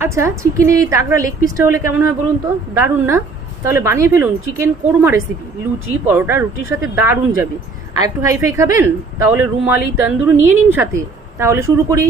আচ্ছা, চিকেনের এই তাগড়া লেগ পিসটা হলে কেমন হয় বলুন তো? দারুণ না? তাহলে বানিয়ে ফেলুন চিকেন কোরমা রেসিপি। লুচি, পরোটা, রুটির সাথে দারুণ যাবে। আর একটু হাইফাই খাবেন? তাহলে রুমালি তন্দুরি নিয়ে নিন সাথে। তাহলে শুরু করি।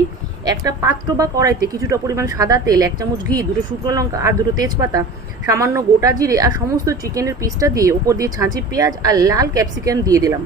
একটা পাত্র বা কড়াইতে কিছুটা পরিমাণ সাদা তেল, 1 চামচ ঘি, 2টো শুকনো লঙ্কা আর 2টো তেজপাতা, সামান্য গোটা জিরে আর সমস্ত চিকেনের পিসটা দিয়ে ওপর দিয়ে ছাঁচি পেঁয়াজ আর লাল ক্যাপসিকাম দিয়ে দিলাম।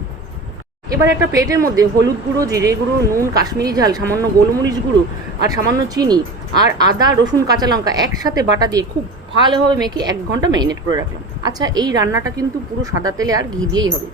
এবার একটা প্লেটের মধ্যে হলুদ গুঁড়ো, জিরে গুঁড়ো, নুন, কাশ্মীরি ঝাল, সামান্য গোলমরিচ গুঁড়ো আর সামান্য চিনি আর আদা, রসুন, কাঁচা লঙ্কা একসাথে বাটা দিয়ে খুব ভালোভাবে মেখে 1 ঘন্টা ম্যারিনেট করে রাখলাম। আচ্ছা, এই রান্নাটা কিন্তু পুরো সাদা তেলে আর ঘি দিয়েই হবে।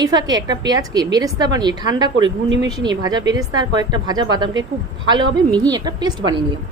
এই ফাঁকে একটা পেঁয়াজকে বেরেস্তা বানিয়ে ঠান্ডা করে ঘূর্ণি মেশিনে ভাজা বেরেস্তা আর কয়েকটা ভাজা বাদামকে খুব ভালোভাবে মিহি একটা পেস্ট বানিয়ে নিলাম।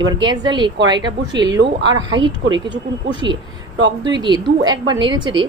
এবার গ্যাস জ্বালিয়ে কড়াইটা বসিয়ে লো আর হাইট করে কিছুক্ষণ কষিয়ে টক দই দিয়ে 2-1 বার নেড়ে চেড়ে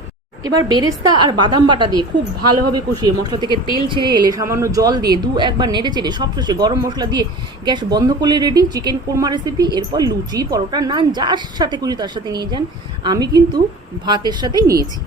এবার বেরেস্তা আর বাদাম বাটা দিয়ে খুব ভালোভাবে কষিয়ে মশলা থেকে তেল ছেড়ে এলে সামান্য জল দিয়ে 2-1 বার নেড়ে চেড়ে সবশেষে গরম মশলা দিয়ে গ্যাস বন্ধ করলে রেডি চিকেন কোরমা রেসিপি। এরপর লুচি, পরোটা, নান যার সাথে খুশি তার সাথে নিয়ে যান। আমি কিন্তু ভাতের সাথেই নিয়েছি।